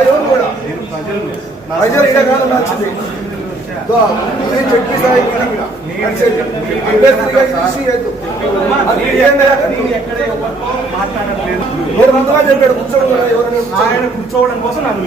ఎవరు కూడా ప్రజలు ఇదే కాదు నచ్చింది చెప్పి నేను ముందుగా చెప్పాడు కూర్చోవడం కోసం నాకు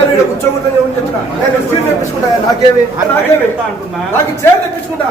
నేను కూర్చోకూడదని ఎవరు చెప్తున్నా నేను సీట్ తెప్పించుకుంటా నాకేమి నాకు చేతి తెప్పించుకుంటా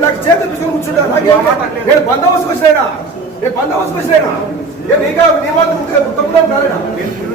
నాకు చేతి తెప్పించుకుని కూర్చుంటా నాకేమి నేను బందోబస్తుకు వచ్చినాయినా నేను బందోబస్తుకు వచ్చినాయినా నేను ఇంకా నీ మాత్రం తప్పుదాం కాలేనా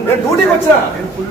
నేను డ్యూటీకి వచ్చినా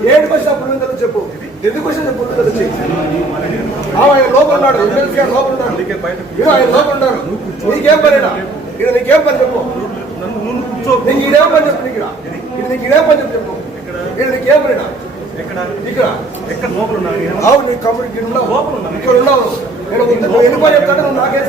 ఏంటికి వచ్చినా పుణ్యం చెప్పు ఎందుకు వచ్చినా చెప్పు వచ్చి ఆయన లోపల ఉన్నాడు ఎమ్మెల్సీ గారు లోపల ఉన్నాడు ఆయన లోపల ఉన్నారు నీకేం పనినా ఇక్కడ నీకేం పని చెప్పు నీకు ఇదేం పని చెప్పు ఇక్కడ నీకు ఇదేం పని చెప్పు ఇక్కడ నీకేం పనినా ఇక్కడ అవును నీ కమ్యూనిటీ ఇక్కడ ఉన్నావు నేను వెళ్ళిపోయి చెప్తాను నువ్వు నాకేం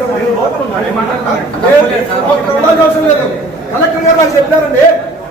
ఇక్కడ ఉండాల్సిన అవసరం లేదు కలెక్టర్ గారు నాకు చెప్పినారండి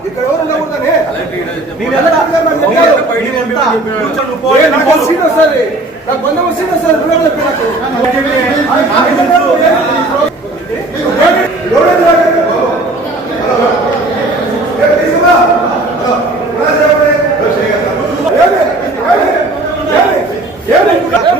ఇక్కడ ఎవరు ఉండకూడదని నాకు సీట్ వస్తుంది నాకు బందోబస్తు సీట్ వస్తుంది నువ్వే చెప్పి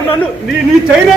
నన్ను నీ చైన్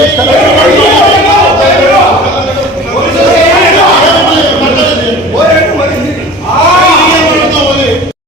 Hey!